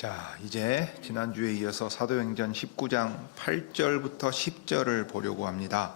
자, 이제 지난주에 이어서 사도행전 19장 8절부터 10절을 보려고 합니다.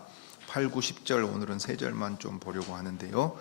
8, 9, 10절 오늘은 3절만 좀 보려고 하는데요.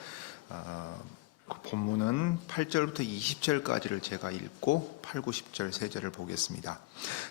본문은 8절부터 20절까지를 제가 읽고 8, 9, 10절 3절을 보겠습니다.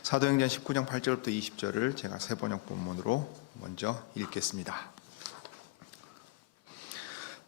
사도행전 19장 8절부터 20절을 제가 새번역 본문으로 먼저 읽겠습니다.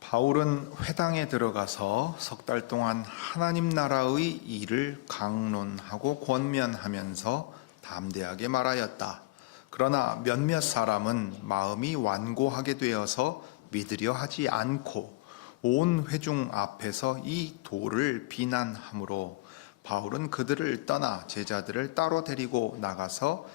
바울은 회당에 들어가서 석 달 동안 하나님 나라의 일을 강론하고 권면하면서 담대하게 말하였다. 그러나 몇몇 사람은 마음이 완고하게 되어서 믿으려 하지 않고 온 회중 앞에서 이 도를 비난하므로 바울은 그들을 떠나 제자들을 따로 데리고 나가서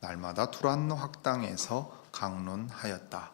날마다 두란노 학당에서 강론하였다.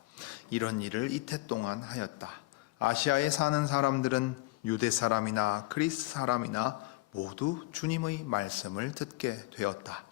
이런 일을 이태 동안 하였다. 아시아에 사는 사람들은 유대 사람이나 그리스 사람이나 모두 주님의 말씀을 듣게 되었다.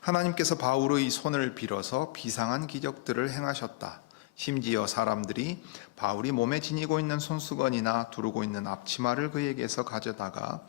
하나님께서 바울의 손을 빌어서 비상한 기적들을 행하셨다. 심지어 사람들이 바울이 몸에 지니고 있는 손수건이나 두르고 있는 앞치마를 그에게서 가져다가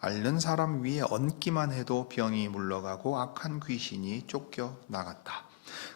앓는 사람 위에 얹기만 해도 병이 물러가고 악한 귀신이 쫓겨나갔다.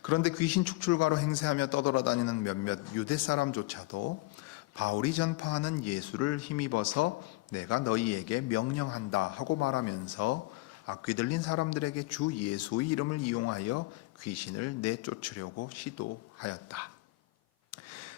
그런데 귀신 축출가로 행세하며 떠돌아다니는 몇몇 유대 사람조차도 바울이 전파하는 예수를 힘입어서 내가 너희에게 명령한다 하고 말하면서 악귀 들린 사람들에게 주 예수의 이름을 이용하여 귀신을 내쫓으려고 시도하였다.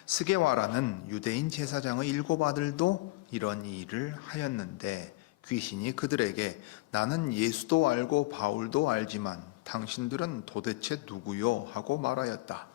스게와라는 유대인 제사장의 7 아들도 이런 일을 하였는데 귀신이 그들에게 나는 예수도 알고 바울도 알지만 당신들은 도대체 누구요? 하고 말하였다.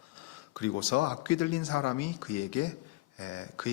그리고서 악귀 들린 사람이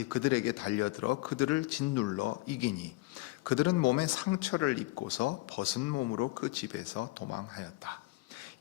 그들에게 달려들어 그들을 짓눌러 이기니 그들은 몸에 상처를 입고서 벗은 몸으로 그 집에서 도망하였다.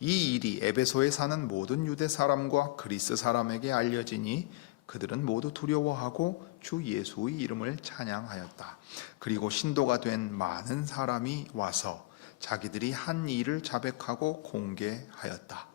이 일이 에베소에 사는 모든 유대 사람과 그리스 사람에게 알려지니 그들은 모두 두려워하고 주 예수의 이름을 찬양하였다. 그리고 신도가 된 많은 사람이 와서 자기들이 한 일을 자백하고 공개하였다.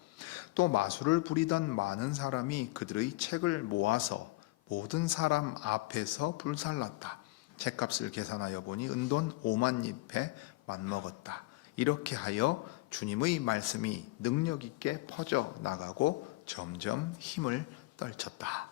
또 마술을 부리던 많은 사람이 그들의 책을 모아서 모든 사람 앞에서 불살랐다. 책값을 계산하여 보니 은돈 5만 잎에 맞먹었다. 이렇게 하여 주님의 말씀이 능력 있게 퍼져 나가고 점점 힘을 떨쳤다.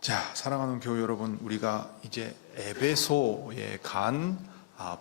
자, 사랑하는 교회 여러분, 우리가 이제 에베소에 간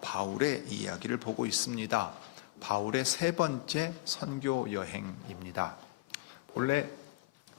바울의 이야기를 보고 있습니다. 바울의 3번째 선교 여행입니다. 본래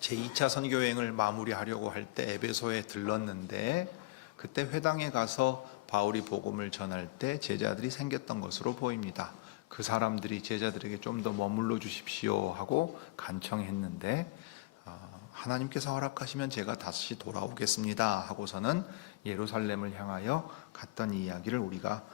제2차 선교 여행을 마무리하려고 할 때 에베소에 들렀는데 그때 회당에 가서 바울이 복음을 전할 때 제자들이 생겼던 것으로 보입니다. 그 사람들이 제자들에게 좀 더 머물러 주십시오 하고 간청했는데 하나님께서 허락하시면 제가 다시 돌아오겠습니다 하고서는 예루살렘을 향하여 갔던 이야기를 우리가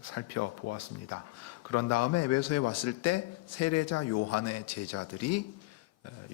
살펴보았습니다. 그런 다음에 에베소에 왔을 때 세례자 요한의 제자들이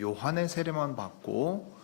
요한의 세례만 받고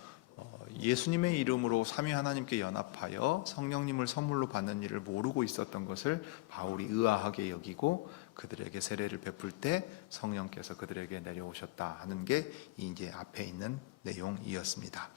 예수님의 이름으로 삼위 하나님께 연합하여 성령님을 선물로 받는 일을 모르고 있었던 것을 바울이 의아하게 여기고 그들에게 세례를 베풀 때 성령께서 그들에게 내려오셨다 하는 게 이제 앞에 있는 내용이었습니다.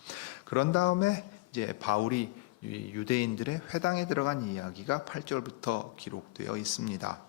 그런 다음에 이제 바울이 유대인들의 회당에 들어간 이야기가 8절부터 기록되어 있습니다.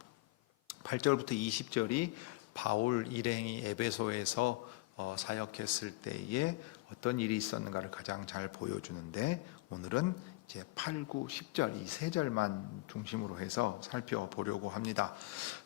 8절부터 20절이 바울 일행이 에베소에서 사역했을 때에 어떤 일이 있었는가를 가장 잘 보여주는데 오늘은 이제 8, 9, 10절 이 3절만 중심으로 해서 살펴보려고 합니다.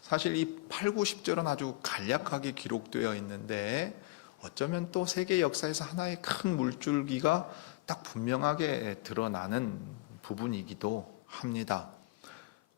사실 이 8, 9, 10절은 아주 간략하게 기록되어 있는데 어쩌면 또 세계 역사에서 하나의 큰 물줄기가 딱 분명하게 드러나는 부분이기도 합니다.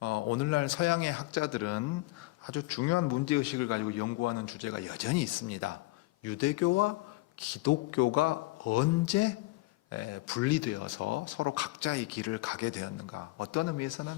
오늘날 서양의 학자들은 아주 중요한 문제의식을 가지고 연구하는 주제가 여전히 있습니다. 유대교와 기독교가 언제 분리되어서 서로 각자의 길을 가게 되었는가? 어떤 의미에서는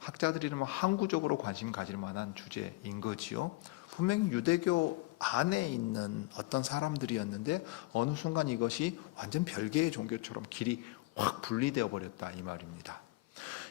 학자들이라면 항구적으로 관심 가질 만한 주제인 거지요. 분명히 유대교 안에 있는 어떤 사람들이었는데 어느 순간 이것이 완전 별개의 종교처럼 길이 확 분리되어 버렸다 이 말입니다.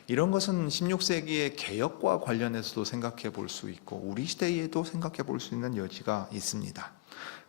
이런 것은 16세기의 개혁과 관련해서도 생각해 볼 수 있고 우리 시대에도 생각해 볼 수 있는 여지가 있습니다.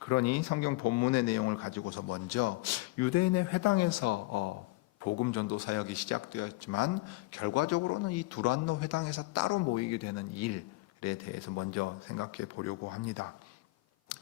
그러니 성경 본문의 내용을 가지고서 먼저 유대인의 회당에서 복음 전도 사역이 시작되었지만 결과적으로는 이 두란노 회당에서 따로 모이게 되는 일에 대해서 먼저 생각해 보려고 합니다.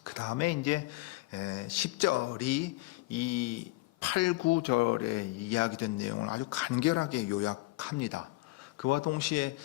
그 다음에 이제 10절이 이 8, 9절에 이야기된 내용을 아주 간결하게 요약합니다. 그와 동시에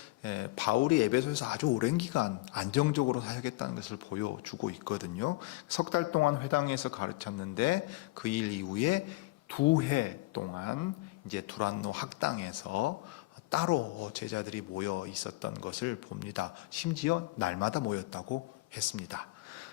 바울이 에베소에서 아주 오랜 기간 안정적으로 사역했다는 것을 보여주고 있거든요. 석 달 동안 회당에서 가르쳤는데 그 일 이후에 2해 동안 이제 두란노 학당에서 따로 제자들이 모여 있었던 것을 봅니다. 심지어 날마다 모였다고 했습니다.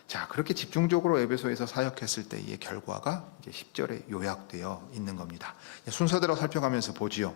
자, 그렇게 집중적으로 에베소에서 사역했을 때의 결과가 이제 10절에 요약되어 있는 겁니다. 순서대로 살펴가면서 보지요.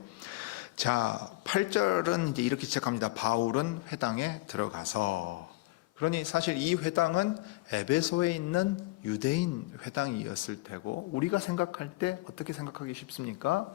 자, 8절은 이제 이렇게 시작합니다. 바울은 회당에 들어가서. 그러니 사실 이 회당은 에베소에 있는 유대인 회당이었을 테고, 우리가 생각할 때 어떻게 생각하기 쉽습니까?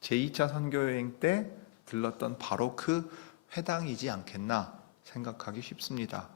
제2차 선교여행 때 들렀던 바로 그 회당이지 않겠나 생각하기 쉽습니다.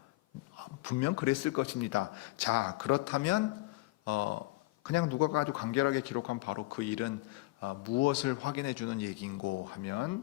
분명 그랬을 것입니다. 자, 그렇다면 그냥 누가가 아주 간결하게 기록한 바로 그 일은 무엇을 확인해 주는 얘기인고 하면,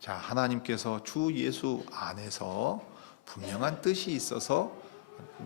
자, 하나님께서 주 예수 안에서 분명한 뜻이 있어서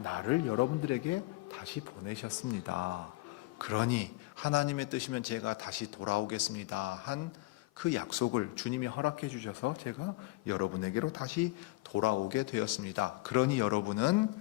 나를 여러분들에게 다시 보내셨습니다. 그러니 하나님의 뜻이면 제가 다시 돌아오겠습니다 한 그 약속을 주님이 허락해 주셔서 제가 여러분에게로 다시 돌아오게 되었습니다. 그러니 여러분은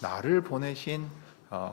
나를 보내신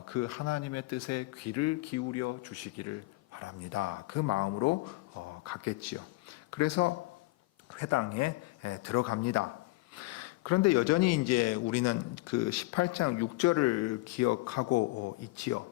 그 하나님의 뜻에 귀를 기울여 주시기를 바랍니다. 그 마음으로 갔겠지요. 그래서 회당에 들어갑니다. 그런데 여전히 이제 우리는 그 18장 6절을 기억하고 있지요.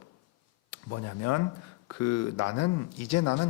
뭐냐면 나는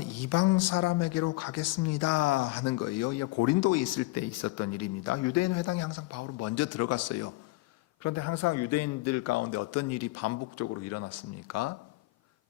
이방 사람에게로 가겠습니다 하는 거예요. 고린도에 있을 때 있었던 일입니다. 유대인 회당에 항상 바울은 먼저 들어갔어요. 그런데 항상 유대인들 가운데 어떤 일이 반복적으로 일어났습니까?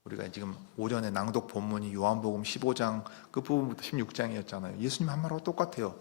우리가 지금 오전에 낭독 본문이 요한복음 15장 끝부분부터 16장이었잖아요. 예수님 한 말하고 똑같아요.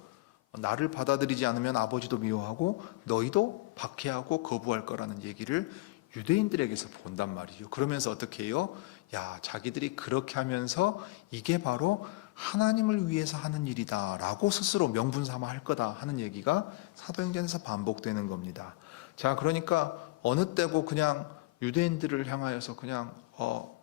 나를 받아들이지 않으면 아버지도 미워하고 너희도 박해하고 거부할 거라는 얘기를 유대인들에게서 본단 말이죠. 그러면서 어떻게 해요? 야, 자기들이 그렇게 하면서 이게 바로 하나님을 위해서 하는 일이다 라고 스스로 명분 삼아 할 거다 하는 얘기가 사도행전에서 반복되는 겁니다. 자, 그러니까 어느 때고 그냥 유대인들을 향하여서 그냥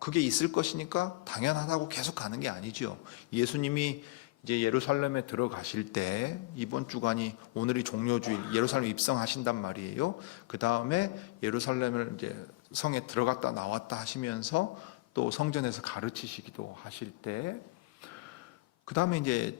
그게 있을 것이니까 당연하다고 계속 가는 게 아니죠. 예수님이 이제 예루살렘에 들어가실 때 이번 주간이 오늘이 종료주일, 예루살렘 입성하신단 말이에요. 그 다음에 예루살렘을 이제 성에 들어갔다 나왔다 하시면서 또 성전에서 가르치시기도 하실 때, 그 다음에 이제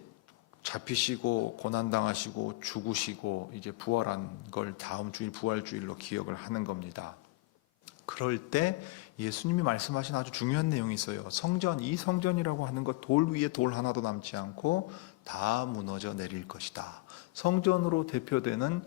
잡히시고 고난당하시고 죽으시고 이제 부활한 걸 다음 주일 부활주일로 기억을 하는 겁니다. 그럴 때 예수님이 말씀하신 아주 중요한 내용이 있어요. 이 성전이라고 하는 것 돌 위에 돌 하나도 남지 않고 다 무너져 내릴 것이다. 성전으로 대표되는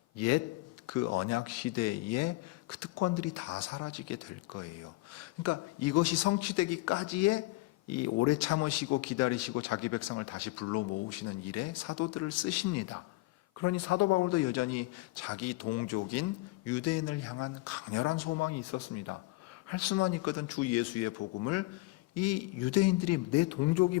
옛 그 언약 시대의 그 특권들이 다 사라지게 될 거예요. 그러니까 이것이 성취되기까지의 이 오래 참으시고 기다리시고 자기 백성을 다시 불러 모으시는 일에 사도들을 쓰십니다. 그러니 사도 바울도 여전히 자기 동족인 유대인을 향한 강렬한 소망이 있었습니다. 할 수만 있거든 주 예수의 복음을 이 유대인들이 내 동족이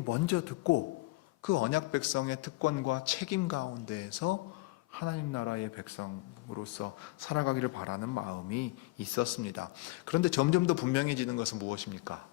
먼저 듣고 그 언약 백성의 특권과 책임 가운데에서 하나님 나라의 백성으로서 살아가기를 바라는 마음이 있었습니다. 그런데 점점 더 분명해지는 것은 무엇입니까?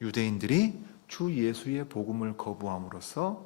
유대인들이 주 예수의 복음을 거부함으로써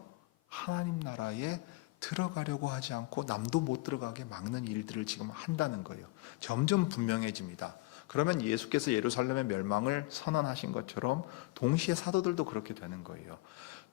하나님 나라에 들어가려고 하지 않고 남도 못 들어가게 막는 일들을 지금 한다는 거예요. 점점 분명해집니다. 그러면 예수께서 예루살렘의 멸망을 선언하신 것처럼 동시에 사도들도 그렇게 되는 거예요.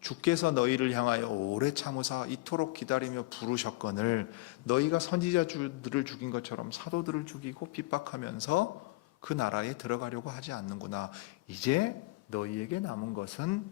주께서 너희를 향하여 오래 참으사 이토록 기다리며 부르셨거늘 너희가 선지자들을 죽인 것처럼 사도들을 죽이고 핍박하면서 그 나라에 들어가려고 하지 않는구나. 이제 너희에게 남은 것은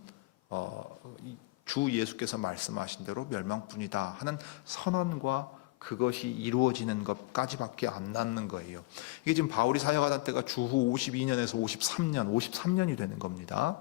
주 예수께서 말씀하신 대로 멸망뿐이다 하는 선언과 그것이 이루어지는 것까지밖에 안 남는 거예요. 이게 지금 바울이 사역하던 때가 주후 52년에서 53년이 되는 겁니다.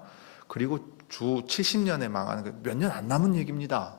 그리고 주 70년에 망하는 몇 년 안 남은 얘기입니다.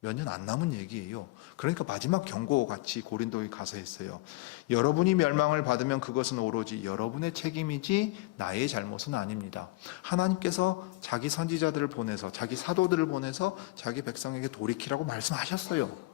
몇 년 안 남은 얘기예요. 그러니까 마지막 경고 같이 고린도에 가서 했어요. 여러분이 멸망을 받으면 그것은 오로지 여러분의 책임이지 나의 잘못은 아닙니다. 하나님께서 자기 선지자들을 보내서 자기 사도들을 보내서 자기 백성에게 돌이키라고 말씀하셨어요.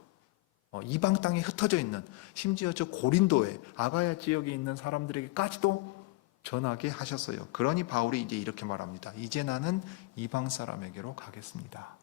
이방 땅에 흩어져 있는, 심지어 저 고린도에 아가야 지역에 있는 사람들에게까지도 전하게 하셨어요. 그러니 바울이 이제 이렇게 말합니다. 이제 나는 이방 사람에게로 가겠습니다.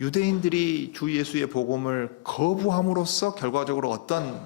유대인들이 주 예수의 복음을 거부함으로써 결과적으로 어떤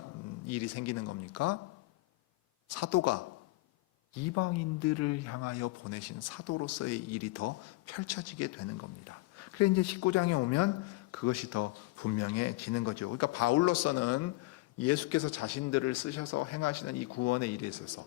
일이 생기는 겁니까? 사도가 이방인들을 향하여 보내신 사도로서의 일이 더 펼쳐지게 되는 겁니다. 그래 이제 19장에 오면 그것이 더 분명해지는 거죠. 그러니까 바울로서는 예수께서 자신들을 쓰셔서 행하시는 이 구원의 일에 있어서,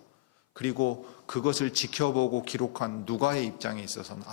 그리고 그것을 지켜보고 기록한 누가의 입장에 있어서는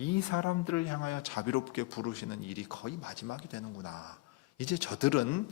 이 사람들을 향하여 자비롭게 부르시는 일이 거의 마지막이 되는구나. 이제 저들은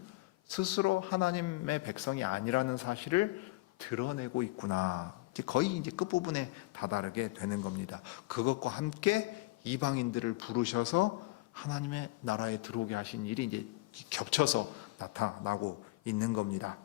스스로 하나님의 백성이 아니라는 사실을 드러내고 있구나. 거의 이제 끝부분에 다다르게 되는 겁니다. 그것과 함께 이방인들을 부르셔서 하나님의 나라에 들어오게 하신 일이 이제 겹쳐서 나타나고 있는 겁니다.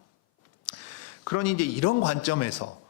그러니 이제 이런 관점에서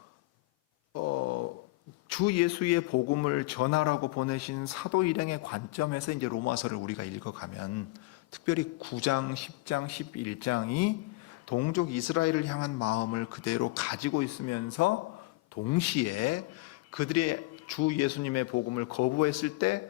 주 예수의 복음을 전하라고 보내신 사도 일행의 관점에서 이제 로마서를 우리가 읽어가면, 특별히 9장, 10장, 11장이 동족 이스라엘을 향한 마음을 그대로 가지고 있으면서 동시에 그들이 주 예수님의 복음을 거부했을 때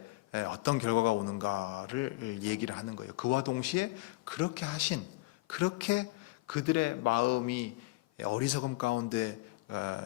어떤 결과가 오는가를 얘기를 하는 거예요. 그와 동시에 그렇게 그들의 마음이 어리석음 가운데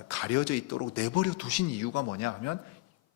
가려져 있도록 내버려 두신 이유가 뭐냐 하면,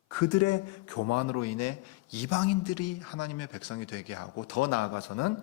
그들의 교만으로 인해 이방인들이 하나님의 백성이 되게 하고, 더 나아가서는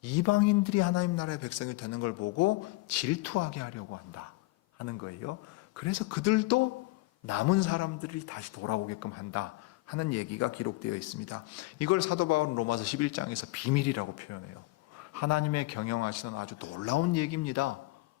이방인들이 하나님 나라의 백성이 되는 걸 보고 질투하게 하려고 한다 하는 거예요. 그래서 그들도 남은 사람들이 다시 돌아오게끔 한다 하는 얘기가 기록되어 있습니다. 이걸 사도 바울은 로마서 11장에서 비밀이라고 표현해요. 하나님의 경영하시는 아주 놀라운 얘기입니다.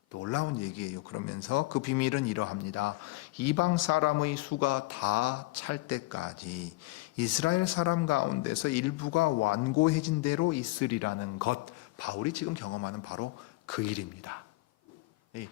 놀라운 얘기예요. 그러면서 그 비밀은 이러합니다. 이방 사람의 수가 다 찰 때까지 이스라엘 사람 가운데서 일부가 완고해진 대로 있으리라는 것. 바울이 지금 경험하는 바로 그 일입니다.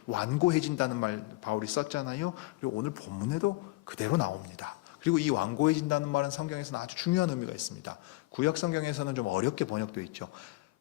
완고해진다는 말 바울이 썼잖아요. 그리고 오늘 본문에도 그대로 나옵니다. 그리고 이 완고해진다는 말은 성경에서는 아주 중요한 의미가 있습니다. 구약 성경에서는 좀 어렵게 번역되어 있죠.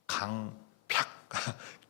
강팍,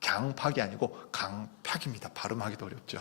강팍이 아니고 강팍입니다. 발음하기도 어렵죠.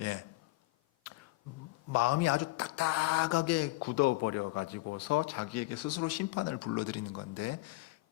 예, 마음이 아주 딱딱하게 굳어버려 가지고서 자기에게 스스로 심판을 불러들이는 건데,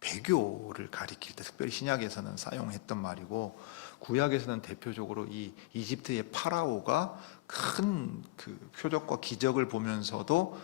배교를 가리킬 때 특별히 신약에서는 사용했던 말이고, 구약에서는 대표적으로 이 이집트의 파라오가 큰 그 표적과 기적을 보면서도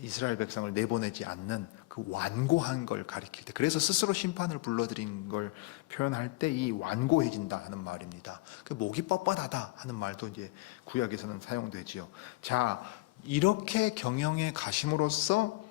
이스라엘 백성을 내보내지 않는 그 완고한 걸 가리킬 때, 그래서 스스로 심판을 불러들인 걸 표현할 때 이 완고해진다 하는 말입니다. 그 목이 뻣뻣하다 하는 말도 이제 구약에서는 사용되지요. 자, 이렇게 경영해 가심으로써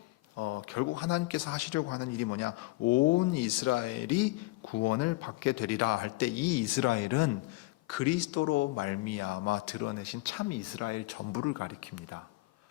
결국 하나님께서 하시려고 하는 일이 뭐냐? 온 이스라엘이 구원을 받게 되리라 할 때, 이 이스라엘은 그리스도로 말미암아 드러내신 참 이스라엘 전부를 가리킵니다.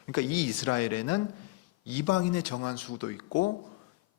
그러니까 이 이스라엘에는 이방인의 정한 수도 있고,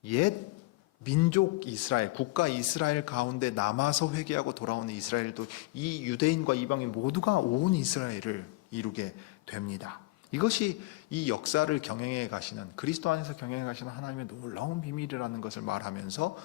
옛 민족 이스라엘, 국가 이스라엘 가운데 남아서 회개하고 돌아오는 이스라엘도, 이 유대인과 이방인 모두가 온 이스라엘을 이루게 됩니다. 이것이 이 역사를 경영해 가시는, 그리스도 안에서 경영해 가시는 하나님의 놀라운 비밀이라는 것을 말하면서,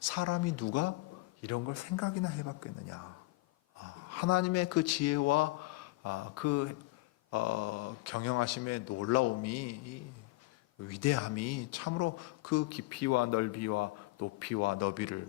사람이 누가 이런 걸 생각이나 해봤겠느냐. 하나님의 그 지혜와 그 경영하심의 놀라움이, 위대함이 참으로 그 깊이와 넓이와 높이와 너비를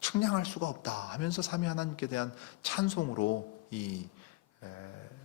측량할 수가 없다 하면서 삼위 하나님께 대한 찬송으로 이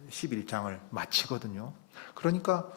11장을 마치거든요. 그러니까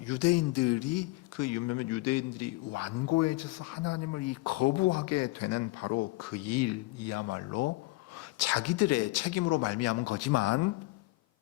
유대인들이, 그 몇몇 유대인들이 완고해져서 하나님을 이 거부하게 되는 바로 그 일이야말로 자기들의 책임으로 말미암은 거지만,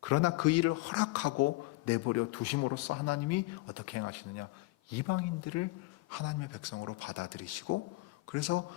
그러나 그 일을 허락하고 내버려 두심으로써 하나님이 어떻게 행하시느냐? 이방인들을 하나님의 백성으로 받아들이시고, 그래서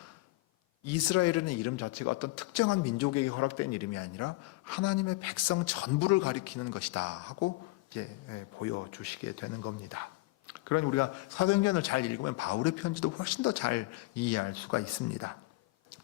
이스라엘이라는 이름 자체가 어떤 특정한 민족에게 허락된 이름이 아니라 하나님의 백성 전부를 가리키는 것이다 하고 이제 보여주시게 되는 겁니다. 그러니 우리가 사도행전을 잘 읽으면 바울의 편지도 훨씬 더 잘 이해할 수가 있습니다.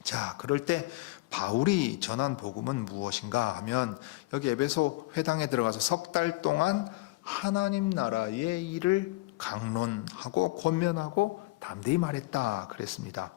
자, 그럴 때 바울이 전한 복음은 무엇인가 하면 여기 에베소 회당에 들어가서 석 달 동안 하나님 나라의 일을 강론하고 권면하고 담대히 말했다 그랬습니다.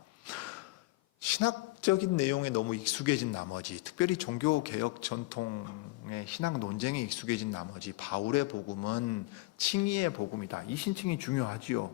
신학적인 내용에 너무 익숙해진 나머지, 특별히 종교개혁 전통의 신학 논쟁에 익숙해진 나머지 바울의 복음은 칭의의 복음이다. 이 신칭이 중요하지요.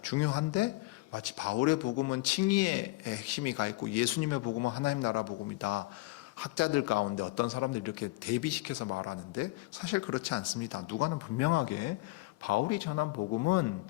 중요한데 마치 바울의 복음은 칭의의 핵심이 가 있고 예수님의 복음은 하나님 나라 복음이다. 학자들 가운데 어떤 사람들이 이렇게 대비시켜서 말하는데 사실 그렇지 않습니다. 누가는 분명하게 바울이 전한 복음은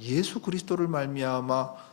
예수 그리스도를 말미암아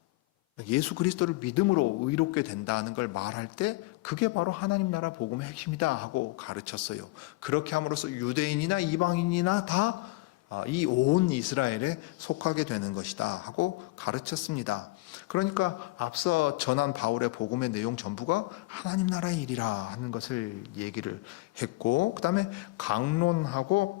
예수 그리스도를 믿음으로 의롭게 된다는 걸 말할 때 그게 바로 하나님 나라 복음의 핵심이다 하고 가르쳤어요. 그렇게 함으로써 유대인이나 이방인이나 다 이 온 이스라엘에 속하게 되는 것이다 하고 가르쳤습니다. 그러니까 앞서 전한 바울의 복음의 내용 전부가 하나님 나라의 일이라 하는 것을 얘기를 했고, 그 다음에 강론하고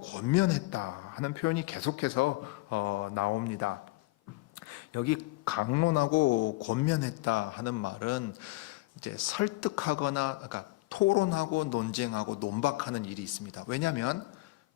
권면했다 하는 표현이 계속해서 나옵니다. 여기 강론하고 권면했다 하는 말은 이제 설득하거나, 그러니까 토론하고 논쟁하고 논박하는 일이 있습니다. 왜냐하면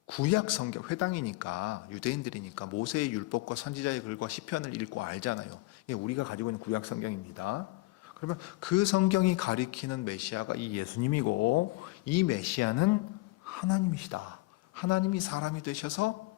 구약 성경, 회당이니까 유대인들이니까 모세의 율법과 선지자의 글과 시편을 읽고 알잖아요. 이게 우리가 가지고 있는 구약 성경입니다. 그러면 그 성경이 가리키는 메시아가 이 예수님이고 이 메시아는 하나님이시다. 하나님이 사람이 되셔서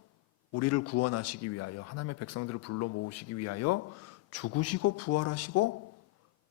우리를 구원하시기 위하여, 하나님의 백성들을 불러 모으시기 위하여 죽으시고 부활하시고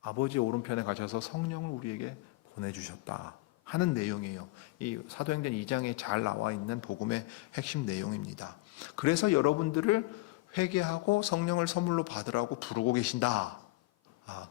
아버지의 오른편에 가셔서 성령을 우리에게 보내주셨다 하는 내용이에요. 이 사도행전 2장에 잘 나와 있는 복음의 핵심 내용입니다. 그래서 여러분들을 회개하고 성령을 선물로 받으라고 부르고 계신다.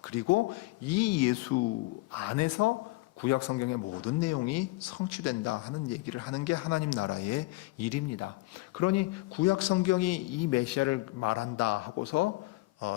그리고 이 예수 안에서 구약 성경의 모든 내용이 성취된다 하는 얘기를 하는 게 하나님 나라의 일입니다. 그러니 구약 성경이 이 메시아를 말한다 하고서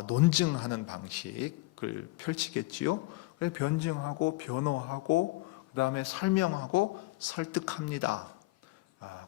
논증하는 방식을 펼치겠지요. 그래서 변증하고 변호하고 그 다음에 설명하고 설득합니다.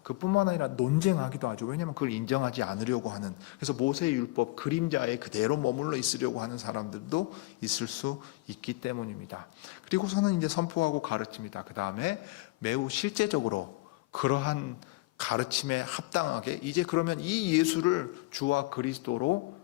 그뿐만 아니라 논쟁하기도 하죠. 왜냐하면 그걸 인정하지 않으려고 하는, 그래서 모세의 율법 그림자에 그대로 머물러 있으려고 하는 사람들도 있을 수 있기 때문입니다. 그리고서는 이제 선포하고 가르칩니다. 그 다음에 매우 실제적으로 그러한 가르침에 합당하게 이제 그러면 이 예수를 주와 그리스도로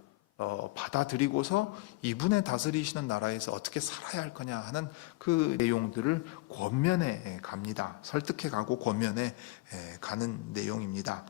받아들이고서 이분의 다스리시는 나라에서 어떻게 살아야 할 거냐 하는 그 내용들을 권면해 갑니다. 설득해 가고 권면해 가는 내용입니다.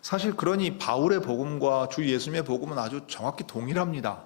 사실 그러니 바울의 복음과 주 예수님의 복음은 아주 정확히 동일합니다.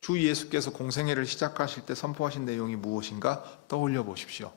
주 예수께서 공생애를 시작하실 때 선포하신 내용이 무엇인가 떠올려 보십시오.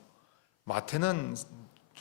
마태는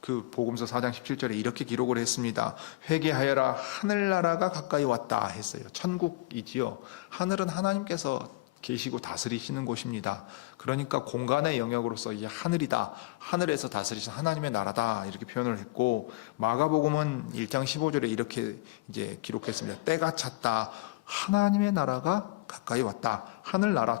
그 복음서 4장 17절에 이렇게 기록을 했습니다. 회개하여라, 하늘나라가 가까이 왔다 했어요. 천국이지요. 하늘은 하나님께서 계시고 다스리시는 곳입니다. 그러니까 공간의 영역으로서 이 하늘이다, 하늘에서 다스리신 하나님의 나라다 이렇게 표현을 했고, 마가복음은 1장 15절에 이렇게 이제 기록했습니다. 때가 찼다, 하나님의 나라가 가까이 왔다. 하늘나라,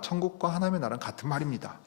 천국과 하나님의 나라는 같은 말입니다.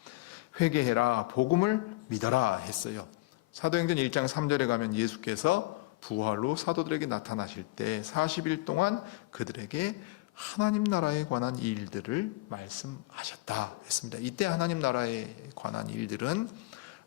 회개해라, 복음을 믿어라 했어요. 사도행전 1장 3절에 가면 예수께서 부활로 사도들에게 나타나실 때 40일 동안 그들에게 하나님 나라에 관한 일들을 말씀하셨다 했습니다. 이때 하나님 나라에 관한 일들은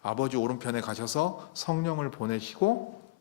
아버지 오른편에 가셔서 성령을 보내시고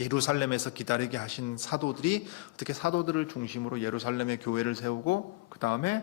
예루살렘에서 기다리게 하신 사도들이 어떻게 사도들을 중심으로 예루살렘의 교회를 세우고 그 다음에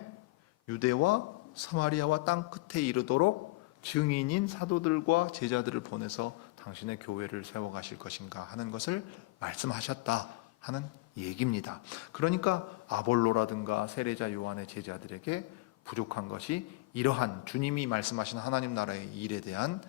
유대와 사마리아와 땅 끝에 이르도록 증인인 사도들과 제자들을 보내서 당신의 교회를 세워가실 것인가 하는 것을 말씀하셨다 하는 얘기입니다. 그러니까 아볼로라든가 세례자 요한의 제자들에게 부족한 것이 이러한 주님이 말씀하신 하나님 나라의 일에 대한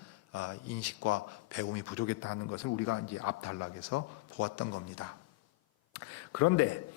인식과 배움이 부족했다 하는 것을 우리가 이제 앞 단락에서 보았던 겁니다. 그런데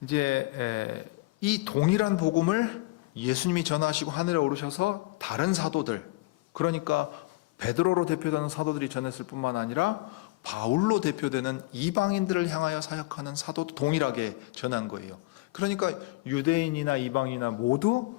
이제 이 동일한 복음을 예수님이 전하시고 하늘에 오르셔서 다른 사도들, 그러니까 베드로로 대표되는 사도들이 전했을 뿐만 아니라 바울로 대표되는 이방인들을 향하여 사역하는 사도도 동일하게 전한 거예요. 그러니까 유대인이나 이방인이나 모두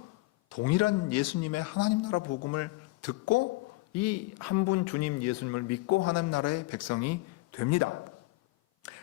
동일한 예수님의 하나님 나라 복음을 듣고 이 한 분 주님 예수님을 믿고 하나님 나라의 백성이 됩니다.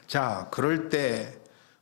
자, 그럴 때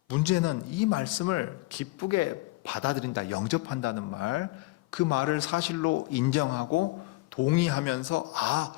문제는 이 말씀을 기쁘게 받아들인다, 영접한다는 말, 그 말을 사실로 인정하고 동의하면서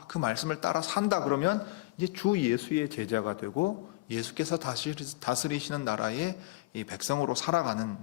그 말씀을 따라 산다 그러면 이제 주 예수의 제자가 되고 예수께서 다스리시는 나라의 이 백성으로 살아가는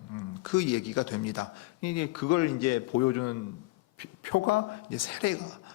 그 얘기가 됩니다. 이게 그걸 이제 보여주는 표가 이제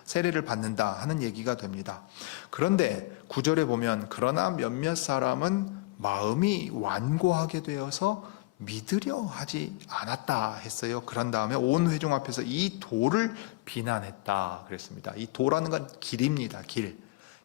세례를 받는다 하는 얘기가 됩니다. 그런데 9절에 보면 그러나 몇몇 사람은 마음이 완고하게 되어서 믿으려 하지 않았다 했어요. 그런 다음에 온 회중 앞에서 이 도를 비난했다 그랬습니다. 이 도라는 건 길입니다. 길.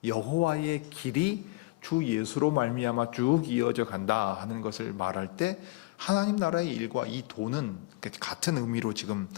여호와의 길이 주 예수로 말미암아 쭉 이어져 간다 하는 것을 말할 때 하나님 나라의 일과 이 도는 같은 의미로 지금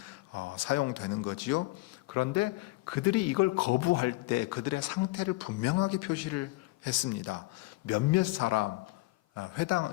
사용되는 거지요. 그런데 그들이 이걸 거부할 때 그들의 상태를 분명하게 표시를 했습니다. 몇몇 사람,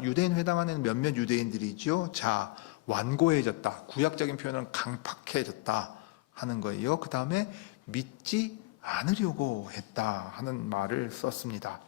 유대인 회당 안에는 몇몇 유대인들이죠. 자, 완고해졌다. 구약적인 표현은 강팍해졌다 하는 거예요. 그 다음에 믿지 않으려고 했다 하는 말을 썼습니다.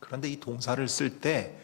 그런데 이 동사를 쓸 때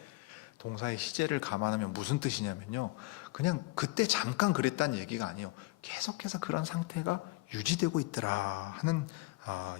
동사의 시제를 감안하면 무슨 뜻이냐면요, 그냥 그때 잠깐 그랬다는 얘기가 아니에요. 계속해서 그런 상태가 유지되고 있더라 하는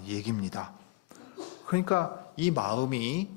얘기입니다. 그러니까 이 마음에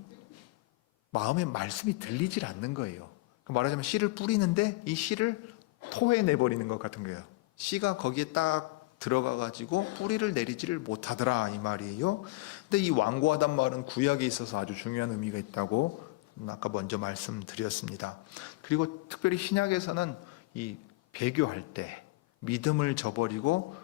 말씀이 들리질 않는 거예요. 말하자면 씨를 뿌리는데 이 씨를 토해내버리는 것 같은 거예요. 씨가 거기에 딱 들어가가지고 뿌리를 내리지를 못하더라 이 말이에요. 근데 이 완고하단 말은 구약에 있어서 아주 중요한 의미가 있다고 아까 먼저 말씀드렸습니다. 그리고 특별히 신약에서는 이 배교할 때 믿음을 저버리고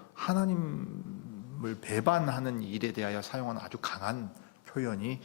하나님을 배반하는 일에 대하여 사용하는 아주 강한 표현이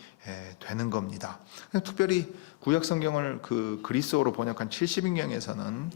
되는 겁니다. 특별히 구약 성경을 그 그리스어로 번역한 70인경에서는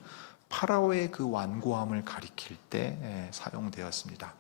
파라오의 그 완고함을 가리킬 때 사용되었습니다.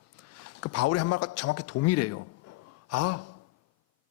그 바울의 한 말과 정확히 동일해요.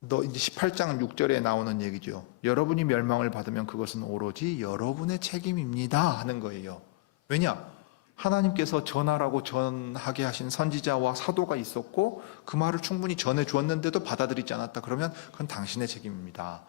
너 이제 18장 6절에 나오는 얘기죠. 여러분이 멸망을 받으면 그것은 오로지 여러분의 책임입니다 하는 거예요. 왜냐? 하나님께서 전하라고 전하게 하신 선지자와 사도가 있었고 그 말을 충분히 전해 주었는데도 받아들이지 않았다. 그러면 그건 당신의 책임입니다.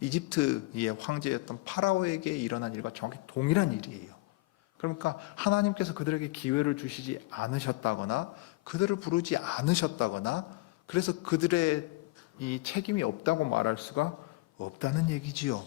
이집트의 황제였던 파라오에게 일어난 일과 정확히 동일한 일이에요. 그러니까 하나님께서 그들에게 기회를 주시지 않으셨다거나 그들을 부르지 않으셨다거나 그래서 그들의 이 책임이 없다고 말할 수가 없다는 얘기지요.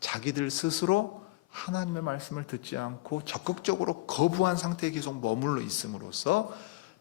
자기들 스스로 하나님의 말씀을 듣지 않고 적극적으로 거부한 상태에 계속 머물러 있음으로써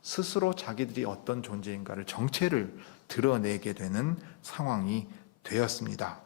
스스로 자기들이 어떤 존재인가를 정체를 드러내게 되는 상황이 되었습니다.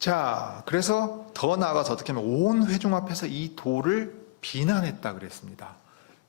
자, 그래서 더 나아가서 어떻게 하면 온 회중 앞에서 이 도를 비난했다 그랬습니다.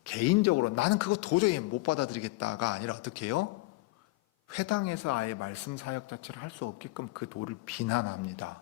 개인적으로 나는 그거 도저히 못 받아들이겠다가 아니라 어떻게 해요? 회당에서 아예 말씀 사역 자체를 할 수 없게끔 그 도를 비난합니다.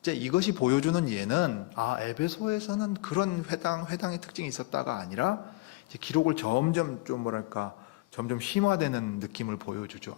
이제 이것이 보여주는 예는 에베소에서는 그런 회당의 특징이 있었다가 아니라 이제 기록을 점점 점점 심화되는 느낌을 보여주죠.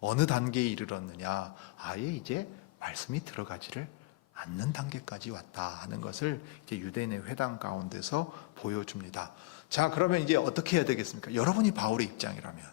어느 단계에 이르렀느냐? 아예 이제 말씀이 들어가지를 않는 단계까지 왔다 하는 것을 이제 유대인의 회당 가운데서 보여줍니다. 자, 그러면 이제 어떻게 해야 되겠습니까? 여러분이 바울의 입장이라면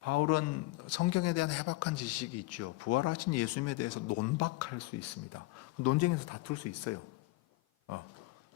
바울은 성경에 대한 해박한 지식이 있죠. 부활하신 예수님에 대해서 논박할 수 있습니다. 논쟁에서 다툴 수 있어요.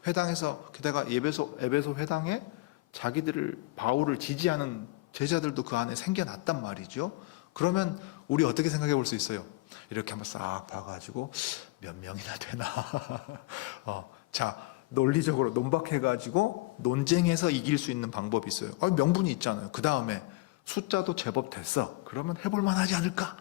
회당에서 게다가 에베소 회당에 바울을 지지하는 제자들도 그 안에 생겨났단 말이죠. 그러면 우리 어떻게 생각해 볼 수 있어요? 이렇게 한번 싹 봐가지고 몇 명이나 되나? 논리적으로 논박해가지고 논쟁해서 이길 수 있는 방법이 있어요. 명분이 있잖아요. 그 다음에 숫자도 제법 됐어. 그러면 해볼 만하지 않을까?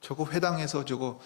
저거 회당에서 주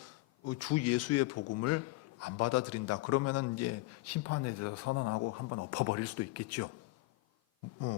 예수의 복음을 안 받아들인다. 그러면은 이제 심판에 대해서 선언하고 한번 엎어버릴 수도 있겠죠.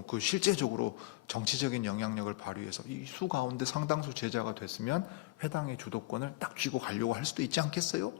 그 실제적으로 정치적인 영향력을 발휘해서 이 수 가운데 상당수 제자가 됐으면 회당의 주도권을 딱 쥐고 가려고 할 수도 있지 않겠어요?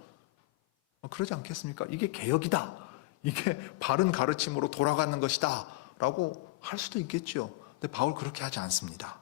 그러지 않겠습니까? 이게 개혁이다. 이게 바른 가르침으로 돌아가는 것이다. 라고 할 수도 있겠죠. 근데 바울 그렇게 하지 않습니다.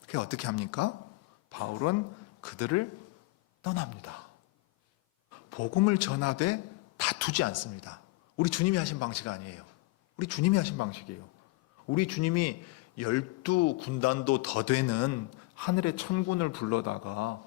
그게 어떻게 합니까? 바울은 그들을 떠납니다. 복음을 전하되 다투지 않습니다. 우리 주님이 하신 방식 아니에요. 우리 주님이 하신 방식이에요. 우리 주님이 12군단도 더 되는 하늘의 천군을 불러다가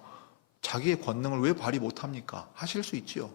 자기의 권능을 왜 발휘 못합니까? 하실 수 있지요.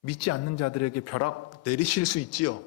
믿지 않는 자들에게 벼락 내리실 수 있지요.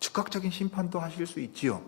즉각적인 심판도 하실 수 있지요.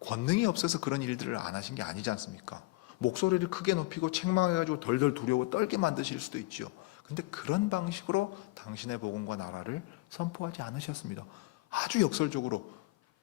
권능이 없어서 그런 일들을 안 하신 게 아니지 않습니까? 목소리를 크게 높이고 책망해가지고 덜덜 두려워 떨게 만드실 수도 있지요. 근데 그런 방식으로 당신의 복음과 나라를 선포하지 않으셨습니다. 아주 역설적으로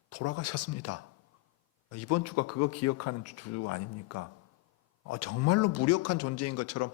돌아가셨습니다. 이번 주가 그거 기억하는 주 아닙니까? 정말로 무력한 존재인 것처럼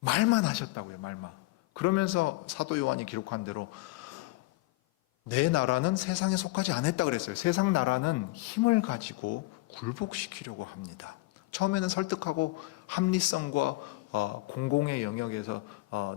말만 하셨다고요, 말만. 그러면서 사도 요한이 기록한 대로 내 나라는 세상에 속하지 않았다 그랬어요. 세상 나라는 힘을 가지고 굴복시키려고 합니다. 처음에는 설득하고 합리성과 공공의 영역에서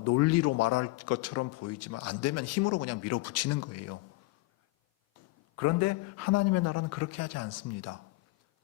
논리로 말할 것처럼 보이지만 안 되면 힘으로 그냥 밀어붙이는 거예요. 그런데 하나님의 나라는 그렇게 하지 않습니다.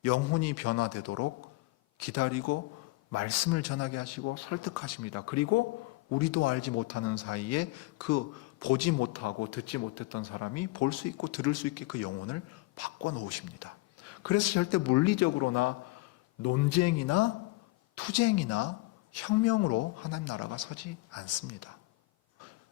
영혼이 변화되도록 기다리고 말씀을 전하게 하시고 설득하십니다. 그리고 우리도 알지 못하는 사이에 그 보지 못하고 듣지 못했던 사람이 볼 수 있고 들을 수 있게 그 영혼을 바꿔놓으십니다. 그래서 절대 물리적으로나 논쟁이나 투쟁이나 혁명으로 하나님 나라가 서지 않습니다.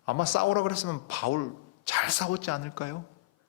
아마 싸우라 그랬으면 바울 잘 싸웠지 않을까요?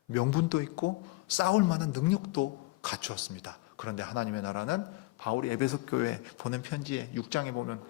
명분도 있고 싸울 만한 능력도 갖추었습니다. 그런데 하나님의 나라는 바울이 에베소 교회 보낸 편지에 6장에 보면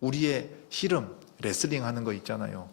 우리의 씨름, 레슬링 하는 거 있잖아요.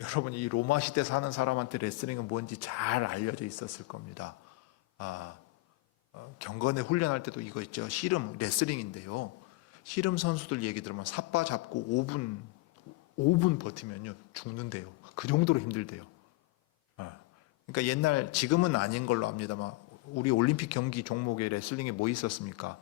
여러분 이 로마 시대 사는 사람한테 레슬링은 뭔지 잘 알려져 있었을 겁니다. 경건에 훈련할 때도 이거 있죠. 씨름, 레슬링인데요. 씨름 선수들 얘기 들으면 삿바 잡고 5분 버티면요 죽는데요. 그 정도로 힘들대요. 그러니까 옛날 지금은 아닌 걸로 압니다만 우리 올림픽 경기 종목에 레슬링에 뭐 있었습니까?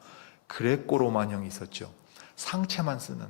그레코로만형이 있었죠. 상체만 쓰는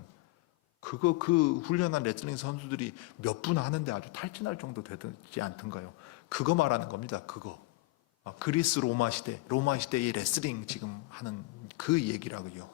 그 훈련한 레슬링 선수들이 몇 분 하는데 아주 탈진할 정도 되지 않던가요? 그거 말하는 겁니다. 그거 그리스 로마 시대의 레슬링 지금 하는 그 얘기라고요.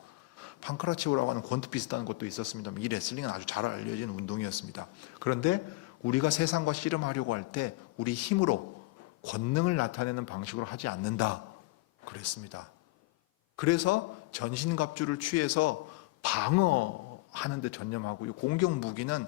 판크라치오라고 하는 권투 비슷한 것도 있었습니다만 이 레슬링은 아주 잘 알려진 운동이었습니다. 그런데 우리가 세상과 씨름하려고 할 때 우리 힘으로 권능을 나타내는 방식으로 하지 않는다 그랬습니다. 그래서 전신갑주를 취해서 방어하는 데 전념하고요. 공격 무기는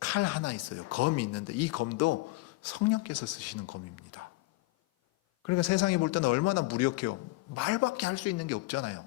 칼 하나 있어요. 검이 있는데 이 검도 성령께서 쓰시는 검입니다. 그러니까 세상이 볼 때는 얼마나 무력해요. 말밖에 할 수 있는 게 없잖아요.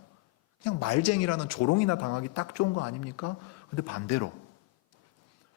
그냥 말쟁이라는 조롱이나 당하기 딱 좋은 거 아닙니까? 근데 반대로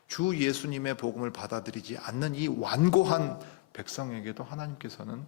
주 예수님의 복음을 받아들이지 않는 이 완고한 백성에게도 하나님께서는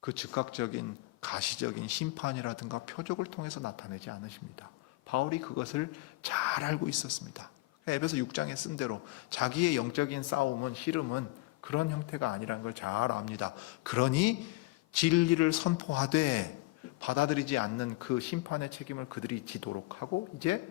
그 즉각적인 가시적인 심판이라든가 표적을 통해서 나타내지 않으십니다. 바울이 그것을 잘 알고 있었습니다. 에베소 6장에 쓴 대로 자기의 영적인 싸움은 씨름은 그런 형태가 아니라는 걸 잘 압니다. 그러니 진리를 선포하되 받아들이지 않는 그 심판의 책임을 그들이 지도록 하고 이제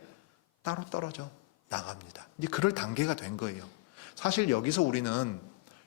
따로 떨어져 나갑니다. 이제 그럴 단계가 된 거예요. 사실 여기서 우리는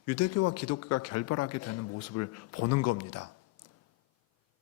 유대교와 기독교가 결별하게 되는 모습을 보는 겁니다.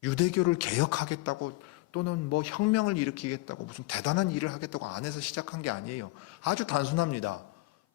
유대교를 개혁하겠다고 또는 뭐 혁명을 일으키겠다고 무슨 대단한 일을 하겠다고 안 해서 시작한 게 아니에요. 아주 단순합니다.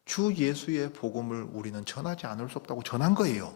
주 예수의 복음을 우리는 전하지 않을 수 없다고 전한 거예요.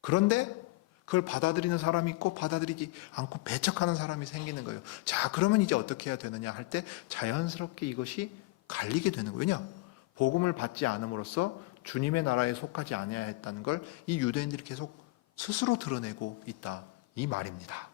그런데 그걸 받아들이는 사람이 있고 받아들이지 않고 배척하는 사람이 생기는 거예요. 자, 그러면 이제 어떻게 해야 되느냐 할 때 자연스럽게 이것이 갈리게 되는 거예요. 왜냐? 복음을 받지 않음으로써 주님의 나라에 속하지 아니해야 했다는 걸 이 유대인들이 계속 스스로 드러내고 있다. 이 말입니다.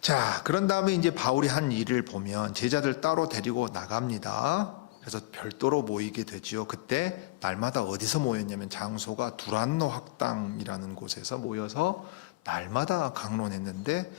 자, 그런 다음에 이제 바울이 한 일을 보면 제자들 따로 데리고 나갑니다. 그래서 별도로 모이게 되지요. 그때 날마다 어디서 모였냐면 장소가 두란노 학당이라는 곳에서 모여서 날마다 강론했는데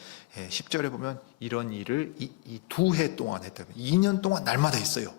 10절에 보면 이런 일을 이 2해 동안 했다. 2년 동안 날마다 했어요.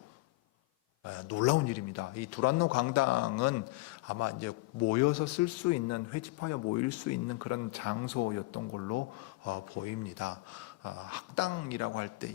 놀라운 일입니다. 이 두란노 강당은 아마 이제 모여서 쓸 수 있는 회집하여 모일 수 있는 그런 장소였던 걸로 보입니다. 학당이라고 할 때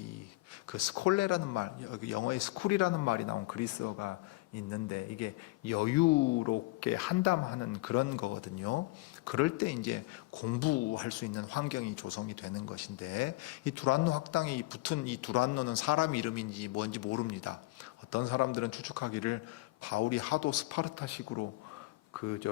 그 스콜레라는 말, 영어의 스쿨이라는 말이 나온 그리스어가 있는데 이게 여유롭게 한담하는 그런 거거든요. 그럴 때 이제 공부할 수 있는 환경이 조성이 되는 것인데 이 두란노 학당에 붙은 이 두란노는 사람 이름인지 뭔지 모릅니다. 어떤 사람들은 추측하기를 바울이 하도 스파르타식으로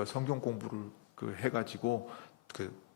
성경 공부를 해가지고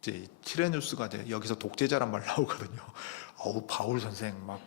이제 티레누스가 여기서 독재자란 말 나오거든요. 바울 선생 막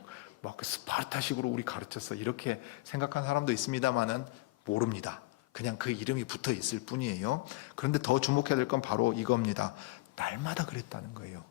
막 스파르타식으로 우리 가르쳤어 이렇게 생각한 사람도 있습니다만은 모릅니다. 그냥 그 이름이 붙어 있을 뿐이에요. 그런데 더 주목해야 될 건 바로 이겁니다. 날마다 그랬다는 거예요.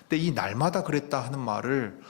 근데 이 날마다 그랬다 하는 말을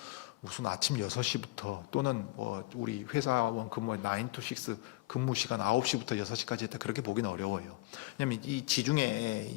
무슨 아침 6시부터 또는 우리 회사원 근무 9 to 6 근무 시간 9시부터 6시까지 했다 그렇게 보기는 어려워요. 왜냐하면 이 지중해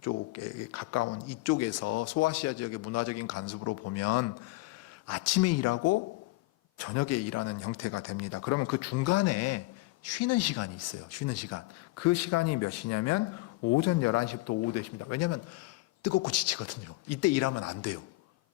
쪽에 가까운 이쪽에서 소아시아 지역의 문화적인 관습으로 보면 아침에 일하고 저녁에 일하는 형태가 됩니다. 그러면 그 중간에 쉬는 시간이 있어요. 쉬는 시간. 그 시간이 몇 시냐면 오전 11시부터 오후 4시입니다. 왜냐하면 뜨겁고 지치거든요. 이때 일하면 안 돼요.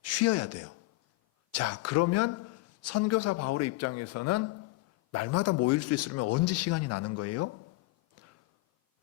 쉬어야 돼요. 자, 그러면 선교사 바울의 입장에서는 날마다 모일 수 있으려면 언제 시간이 나는 거예요?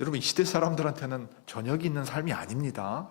여러분, 이 시대 사람들한테는 저녁이 있는 삶이 아닙니다.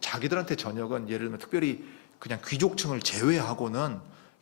자기들한테 저녁은 예를 들면 특별히 그냥 귀족층을 제외하고는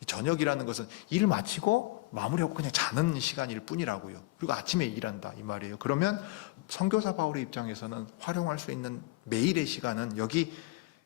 저녁이라는 것은 일 마치고 마무리하고 그냥 자는 시간일 뿐이라고요. 그리고 아침에 일한다 이 말이에요. 그러면 선교사 바울의 입장에서는 활용할 수 있는 매일의 시간은 여기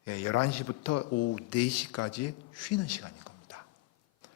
11시부터 오후 4시까지 쉬는 시간인 겁니다.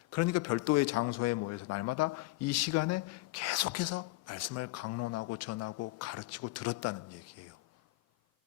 그러니까 별도의 장소에 모여서 날마다 이 시간에 계속해서 말씀을 강론하고 전하고 가르치고 들었다는 얘기예요.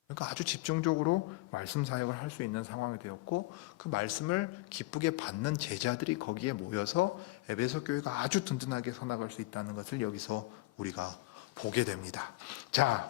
그러니까 아주 집중적으로 말씀 사역을 할 수 있는 상황이 되었고 그 말씀을 기쁘게 받는 제자들이 거기에 모여서 에베소 교회가 아주 든든하게 서나갈 수 있다는 것을 여기서 우리가 보게 됩니다. 자,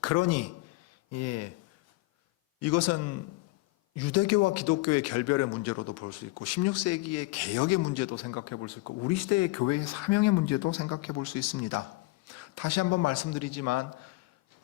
그러니 이것은 유대교와 기독교의 결별의 문제로도 볼 수 있고 16세기의 개혁의 문제도 생각해 볼 수 있고 우리 시대의 교회의 사명의 문제도 생각해 볼 수 있습니다. 다시 한번 말씀드리지만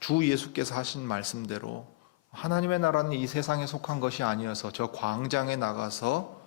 주 예수께서 하신 말씀대로 하나님의 나라는 이 세상에 속한 것이 아니어서 저 광장에 나가서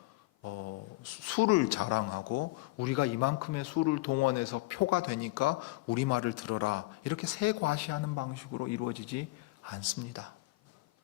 수를 자랑하고 우리가 이만큼의 수를 동원해서 표가 되니까 우리 말을 들어라 이렇게 세과시하는 방식으로 이루어지지 않습니다.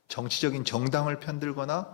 정치적인 정당을 편들거나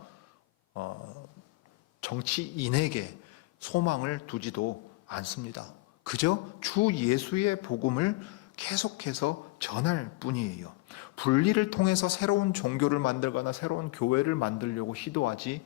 정치인에게 소망을 두지도 않습니다. 그저 주 예수의 복음을 계속해서 전할 뿐이에요. 분리를 통해서 새로운 종교를 만들거나 새로운 교회를 만들려고 시도하지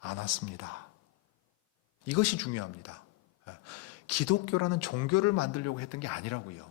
않았습니다. 이것이 중요합니다. 기독교라는 종교를 만들려고 했던 게 아니라고요.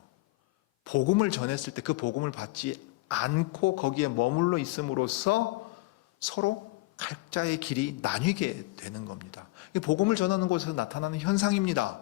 복음을 전했을 때 그 복음을 받지 않고 거기에 머물러 있음으로써 서로 각자의 길이 나뉘게 되는 겁니다. 복음을 전하는 곳에서 나타나는 현상입니다.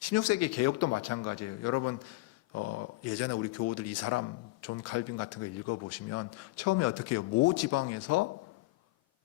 16세기 개혁도 마찬가지예요. 여러분 예전에 우리 교우들 이 사람 존 칼빈 같은 거 읽어보시면 처음에 어떻게 해요? 모 지방에서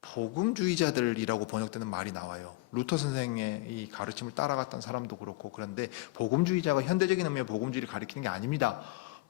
복음주의자들이라고 번역되는 말이 나와요. 루터 선생의 이 가르침을 따라갔던 사람도 그렇고 그런데 복음주의자가 현대적인 의미의 복음주의를 가리키는 게 아닙니다.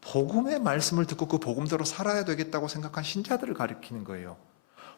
복음의 말씀을 듣고 그 복음대로 살아야 되겠다고 생각한 신자들을 가리키는 거예요.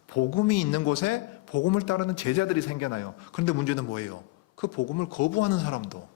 복음이 있는 곳에 복음을 따르는 제자들이 생겨나요. 그런데 문제는 뭐예요? 그 복음을 거부하는 사람도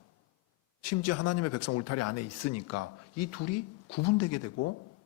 심지어 하나님의 백성 울타리 안에 있으니까 이 둘이 구분되게 되고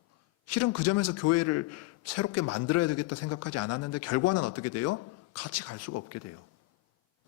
실은 그 점에서 교회를 새롭게 만들어야 되겠다 생각하지 않았는데 결과는 어떻게 돼요? 같이 갈 수가 없게 돼요.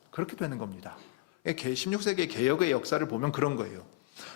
그렇게 되는 겁니다. 16세기의 개혁의 역사를 보면 그런 거예요.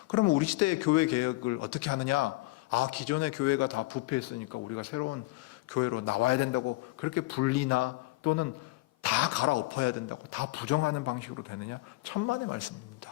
그러면 우리 시대의 교회 개혁을 어떻게 하느냐? 기존의 교회가 다 부패했으니까 우리가 새로운 교회로 나와야 된다고 그렇게 분리나 또는 다 갈아엎어야 된다고 다 부정하는 방식으로 되느냐? 천만의 말씀입니다.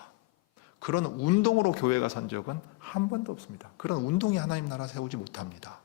그런 운동으로 교회가 선 적은 한 번도 없습니다. 그런 운동이 하나님 나라 세우지 못합니다.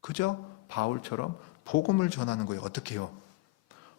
그저 바울처럼 복음을 전하는 거예요. 어떻게 해요?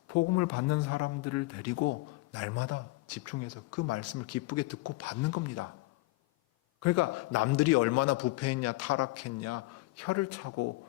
복음을 받는 사람들을 데리고 날마다 집중해서 그 말씀을 기쁘게 듣고 받는 겁니다. 그러니까 남들이 얼마나 부패했냐 타락했냐 혀를 차고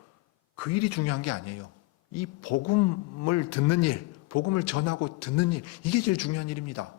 그 일이 중요한 게 아니에요. 이 복음을 듣는 일, 복음을 전하고 듣는 일, 이게 제일 중요한 일입니다.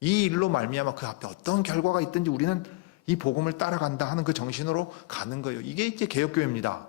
이 일로 말미암아 그 앞에 어떤 결과가 있든지 우리는 이 복음을 따라간다 하는 그 정신으로 가는 거예요. 이게 이제 개혁교회입니다.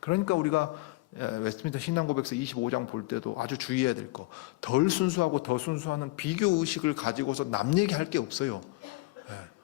그러니까 우리가 웨스트민스터 신앙고백서 25장 볼 때도 아주 주의해야 될 거, 덜 순수하고 더 순수하는 비교의식을 가지고서 남 얘기할 게 없어요.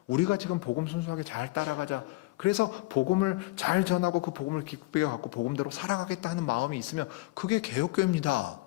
우리가 지금 복음 순수하게 잘 따라가자. 그래서 복음을 잘 전하고 그 복음을 기쁘게 갖고 복음대로 살아가겠다 하는 마음이 있으면 그게 개혁교회입니다.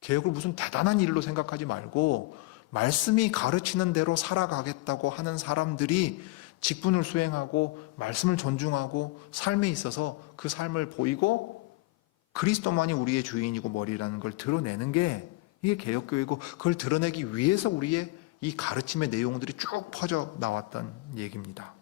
개혁을 무슨 대단한 일로 생각하지 말고 말씀이 가르치는 대로 살아가겠다고 하는 사람들이 직분을 수행하고 말씀을 존중하고 삶에 있어서 그 삶을 보이고 그리스도만이 우리의 주인이고 머리라는 걸 드러내는 게 이게 개혁교회고, 그걸 드러내기 위해서 우리의 이 가르침의 내용들이 쭉 퍼져 나왔던 얘기입니다.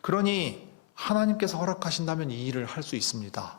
그러니 하나님께서 허락하신다면 이 일을 할 수 있습니다.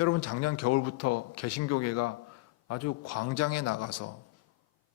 여러분, 작년 겨울부터 개신교계가 아주 광장에 나가서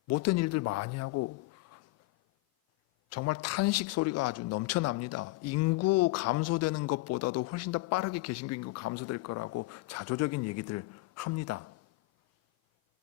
못된 일들 많이 하고 정말 탄식 소리가 아주 넘쳐납니다. 인구 감소되는 것보다도 훨씬 더 빠르게 개신교 인구 감소될 거라고 자조적인 얘기들 합니다.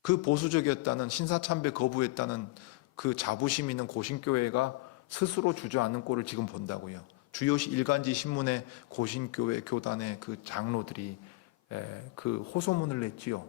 그 보수적이었다는, 신사참배 거부했다는 그 자부심 있는 고신교회가 스스로 주저앉는 꼴을 지금 본다고요. 주요 일간지 신문에 고신교회 교단의 그 장로들이 그 호소문을 냈지요.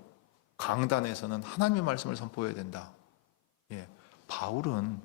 강단에서는 하나님의 말씀을 선포해야 된다. 바울은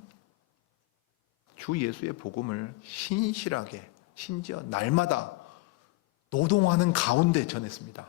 주 예수의 복음을 신실하게, 심지어 날마다 노동하는 가운데 전했습니다.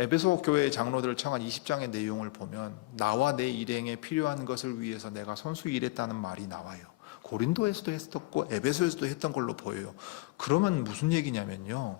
에베소 교회의 장로들을 청한 20장의 내용을 보면 나와 내 일행에 필요한 것을 위해서 내가 손수 일했다는 말이 나와요. 고린도에서도 했었고 에베소에서도 했던 걸로 보여요. 그러면 무슨 얘기냐면요,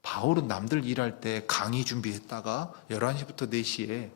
바울은 남들 일할 때 강의 준비했다가 11시부터 4시에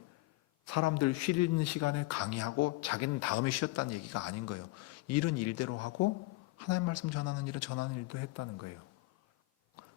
사람들 쉬는 시간에 강의하고 자기는 다음에 쉬었다는 얘기가 아닌 거예요. 일은 일대로 하고 하나님 말씀 전하는 일은 전하는 일도 했다는 거예요.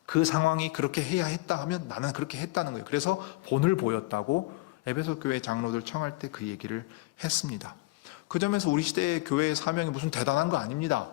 그 상황이 그렇게 해야 했다 하면 나는 그렇게 했다는 거예요. 그래서 본을 보였다고 에베소 교회 장로들 청할 때 그 얘기를 했습니다. 그 점에서 우리 시대의 교회의 사명이 무슨 대단한 거 아닙니다.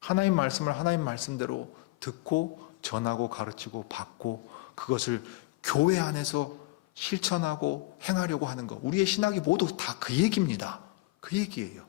하나님 말씀을 하나님 말씀대로 듣고 전하고 가르치고 받고 그것을 교회 안에서 실천하고 행하려고 하는 거. 우리의 신학이 모두 다 그 얘기입니다. 그 얘기예요.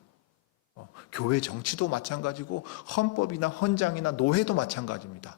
교회 정치도 마찬가지고 헌법이나 헌장이나 노회도 마찬가지입니다.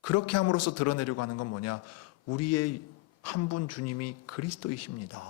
그렇게 함으로써 드러내려고 하는 건 뭐냐? 우리의 한 분 주님이 그리스도이십니다.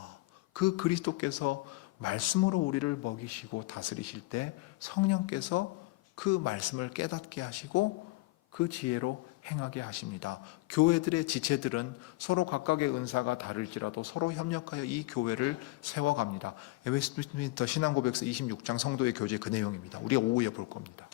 그 그리스도께서 말씀으로 우리를 먹이시고 다스리실 때 성령께서 그 말씀을 깨닫게 하시고 그 지혜로 행하게 하십니다. 교회들의 지체들은 서로 각각의 은사가 다를지라도 서로 협력하여 이 교회를 세워갑니다. 웨스트민스터 신앙고백서 26장 성도의 교제 그 내용입니다. 우리가 오후에 볼 겁니다.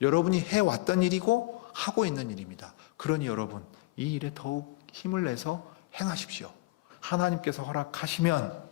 여러분이 해왔던 일이고 하고 있는 일입니다. 그러니 여러분, 이 일에 더욱 힘을 내서 행하십시오. 하나님께서 허락하시면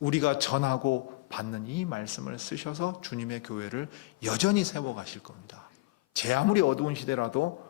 우리가 전하고 받는 이 말씀을 쓰셔서 주님의 교회를 여전히 세워가실 겁니다. 제 아무리 어두운 시대라도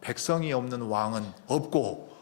백성이 없는 왕은 없고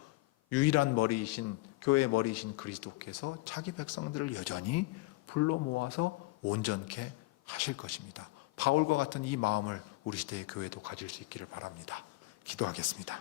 유일한 머리이신, 교회의 머리이신 그리스도께서 자기 백성들을 여전히 불러 모아서 온전케 하실 것입니다. 바울과 같은 이 마음을 우리 시대의 교회도 가질 수 있기를 바랍니다. 기도하겠습니다.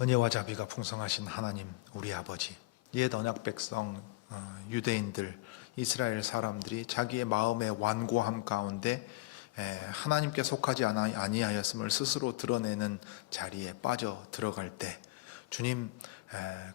은혜와 자비가 풍성하신 하나님, 우리 아버지, 옛 언약 백성 유대인들, 이스라엘 사람들이 자기의 마음의 완고함 가운데 하나님께 속하지 아니하였음을 스스로 드러내는 자리에 빠져 들어갈 때 주님,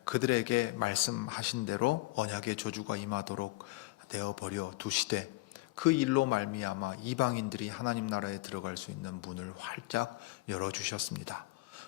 그들에게 말씀하신 대로 언약의 저주가 임하도록 내어버려 두시되 그 일로 말미암아 이방인들이 하나님 나라에 들어갈 수 있는 문을 활짝 열어주셨습니다.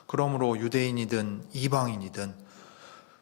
그러므로 유대인이든 이방인이든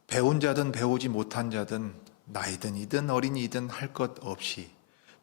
배운 자든 배우지 못한 자든 나이든 이든 어린이든 할 것 없이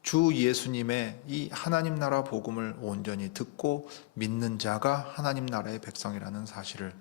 주 예수님의 이 하나님 나라 복음을 온전히 듣고 믿는 자가 하나님 나라의 백성이라는 사실을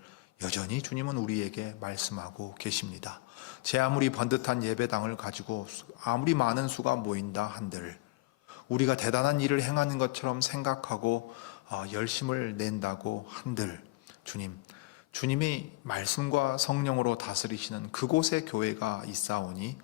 여전히 주님은 우리에게 말씀하고 계십니다. 제 아무리 번듯한 예배당을 가지고 아무리 많은 수가 모인다 한들 우리가 대단한 일을 행하는 것처럼 생각하고 열심을 낸다고 한들 주님이 말씀과 성령으로 다스리시는 그곳에 교회가 있사오니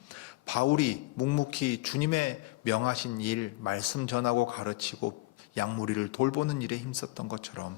바울이 묵묵히 주님의 명하신 일, 말씀 전하고 가르치고 양무리를 돌보는 일에 힘썼던 것처럼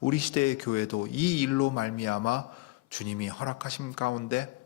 우리 시대의 교회도 이 일로 말미암아 주님이 허락하심 가운데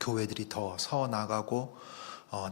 교회들이 더 서나가고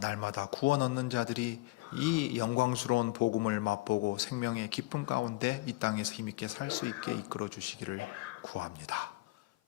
날마다 구원 얻는 자들이 이 영광스러운 복음을 맛보고 생명의 기쁨 가운데 이 땅에서 힘있게 살 수 있게 이끌어 주시기를 구합니다.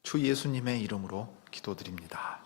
주 예수님의 이름으로 기도드립니다.